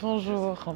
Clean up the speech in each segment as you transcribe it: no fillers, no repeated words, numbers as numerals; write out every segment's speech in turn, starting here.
Bonjour.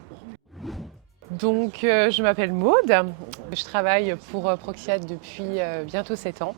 Donc, je m'appelle Maude. Je travaille pour Proxiad depuis bientôt 7 ans.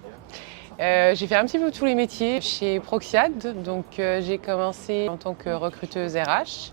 J'ai fait un petit peu tous les métiers chez Proxiad. Donc, j'ai commencé en tant que recruteuse RH.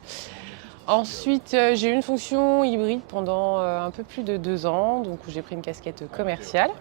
Ensuite, j'ai eu une fonction hybride pendant un peu plus de 2 ans, donc où j'ai pris une casquette commerciale.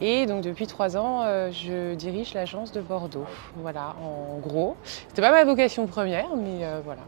Et donc depuis 3 ans, je dirige l'agence de Bordeaux. Voilà, en gros. C'était pas ma vocation première, mais voilà.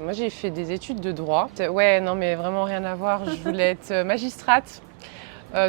Moi, j'ai fait des études de droit. Ouais, non, mais vraiment rien à voir. Je voulais être magistrate,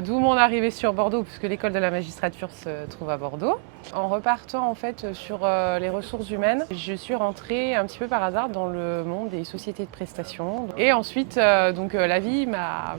d'où mon arrivée sur Bordeaux, puisque l'école de la magistrature se trouve à Bordeaux. En repartant en fait sur les ressources humaines, je suis rentrée un petit peu par hasard dans le monde des sociétés de prestations. Et ensuite, la vie m'a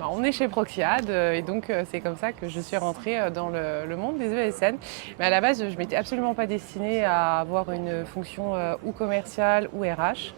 emmenée chez Proxiad, et donc c'est comme ça que je suis rentrée dans le monde des ESN. Mais à la base, je m'étais absolument pas destinée à avoir une fonction ou commerciale ou RH.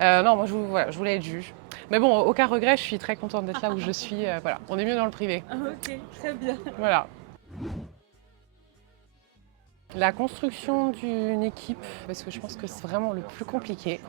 Non, moi voilà, je voulais être juge. Mais bon, aucun regret, je suis très contente d'être là où je suis. Voilà, on est mieux dans le privé. Ah, ok, très bien. Voilà. La construction d'une équipe, parce que je pense que c'est vraiment le plus compliqué,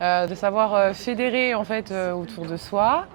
de savoir fédérer en fait autour de soi,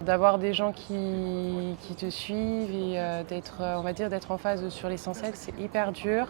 d'avoir des gens qui te suivent et d'être, on va dire, d'être en phase sur l'essentiel, c'est hyper dur.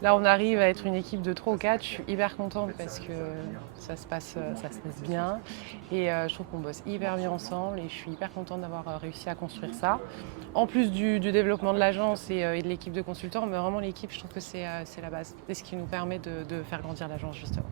Là, on arrive à être une équipe de 3 ou 4. Je suis hyper contente parce que ça se passe bien. Et je trouve qu'on bosse hyper bien ensemble et je suis hyper contente d'avoir réussi à construire ça. En plus du développement de l'agence et de l'équipe de consultants, mais vraiment l'équipe, je trouve que c'est la base. C'est ce qui nous permet de faire grandir l'agence, justement.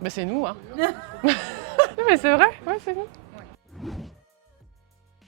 Bah, c'est nous, hein. Non, mais c'est vrai, ouais, c'est nous.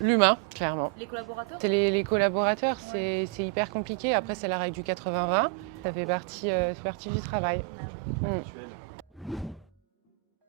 L'humain, clairement. Les collaborateurs? C'est les collaborateurs, c'est hyper compliqué. Après, c'est la règle du 80-20. Ça fait partie du travail.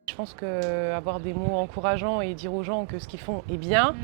Je pense qu'avoir des mots encourageants et dire aux gens que ce qu'ils font est bien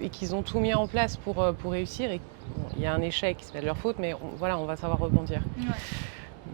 et qu'ils ont tout mis en place pour réussir. Et bon, il y a un échec, c'est pas de leur faute, mais voilà, on va savoir rebondir. Ouais.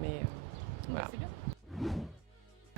Mais voilà. C'est bien.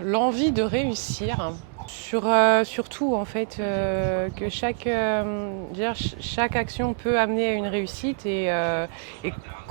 L'envie de réussir, surtout en fait, que chaque action peut amener à une réussite et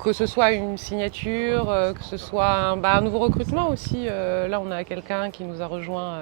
que ce soit une signature, que ce soit un nouveau recrutement aussi. Là, on a quelqu'un qui nous a rejoint.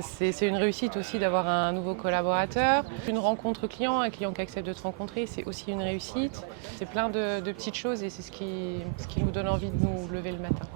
C'est une réussite aussi d'avoir un nouveau collaborateur. Une rencontre client, un client qui accepte de te rencontrer, c'est aussi une réussite. C'est plein de petites choses et c'est ce qui nous donne envie de nous lever le matin.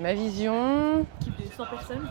Ma vision, Équipe de 100 personnes.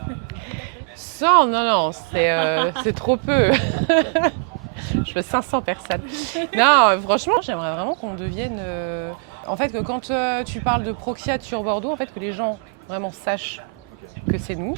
100, non, c'est trop peu. Je fais 500 personnes. Non, franchement, j'aimerais vraiment qu'on devienne... En fait, que quand tu parles de Proxiad sur Bordeaux, en fait, que les gens vraiment sachent que c'est nous.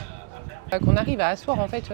Qu'on arrive à asseoir en fait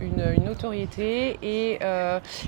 une notoriété et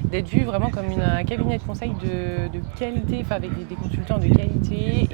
d'être vu vraiment comme un cabinet de conseil de qualité, enfin avec des consultants de qualité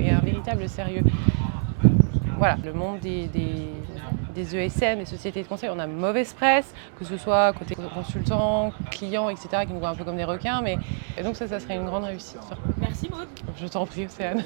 et un véritable sérieux. Voilà, le monde des ESN, des sociétés de conseil, on a mauvaise presse, que ce soit côté consultants, clients, etc., qui nous voient un peu comme des requins, mais et donc ça serait une grande réussite. Merci Maud. Je t'en prie, Océane.